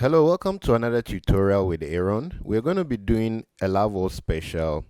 Hello, welcome to another tutorial with Aaron. We're going to be doing a Loveworld special,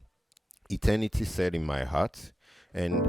Eternity Set in My Heart, and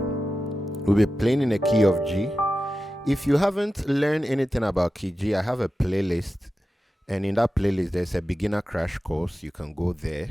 we'll be playing in a key of G. If you haven't learned anything about key G, I have a playlist, and in that playlist there's a beginner crash course. You can go there,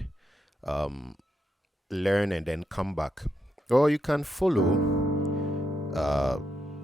learn, and then come back. Or you can follow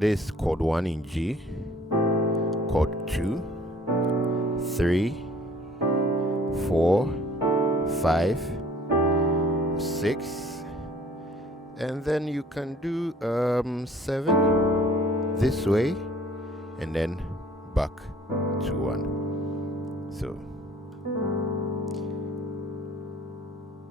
this chord 1 in G, chord 2, 3, 4, 5, 6, and then you can do 7 this way and then back to 1.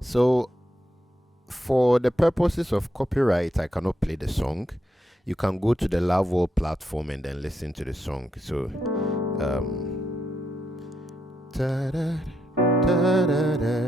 So for the purposes of copyright, I cannot play the song. You can go to the Loveworld platform and then listen to the song. So da da da da da da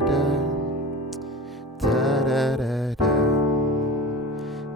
da da da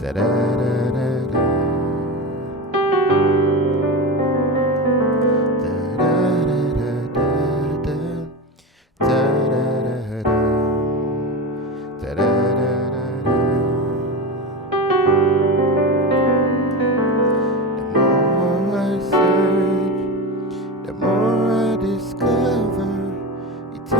da da da da.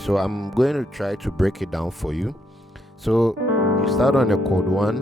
So I'm going to try to break it down for you. So you start on the chord 1.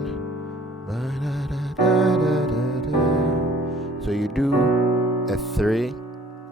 So you do a 3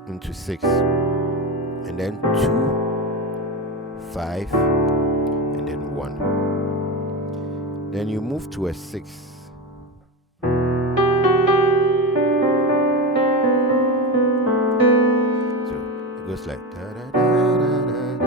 into 6, and then 2, 5, and then 1. Then you move to a 6. So it goes like da da da da da.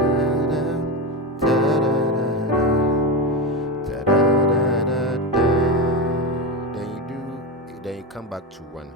Then you come back to 1.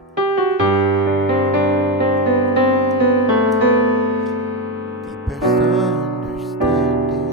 Deepest understanding.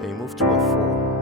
Then you move to a 4.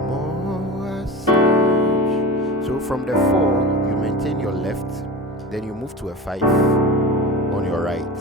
More search. So from the 4, you maintain your left. Then you move to a 5 on your right.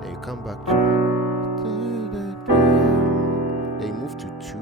Then you come back to. Then you move to 2.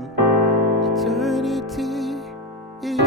Eternity is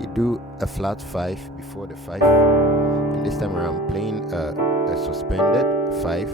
you do a flat 5 before the 5. And this time around, playing a suspended 5.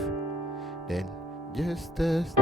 Then just as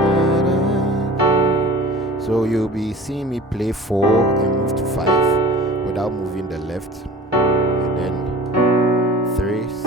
so you'll be seeing me play 4 and move to 5 without moving the left. And then 3, 6.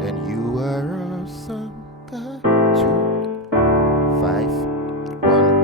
Then you are awesome, God. 2, 5, 1,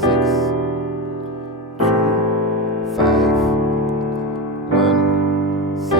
6. 2, 5, 1, 6.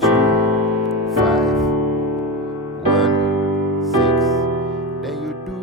2, 5, 1, 6. Then you do.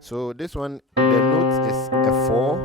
So this one, the note is a 4,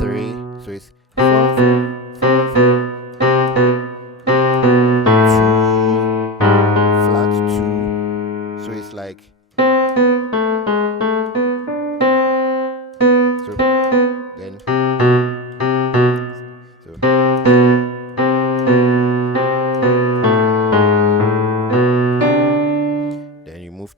3. So it's 4, 4, 4, 2, flat 2. So it's like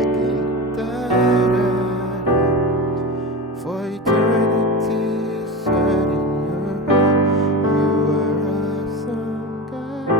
Again, da-da-da. For eternity is set in your heart. You are awesome, God.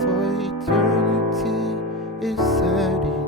For eternity is set in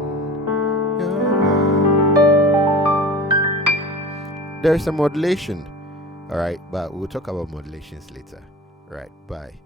your heart. There's a modulation, all right, but we'll talk about modulations later. All right, bye.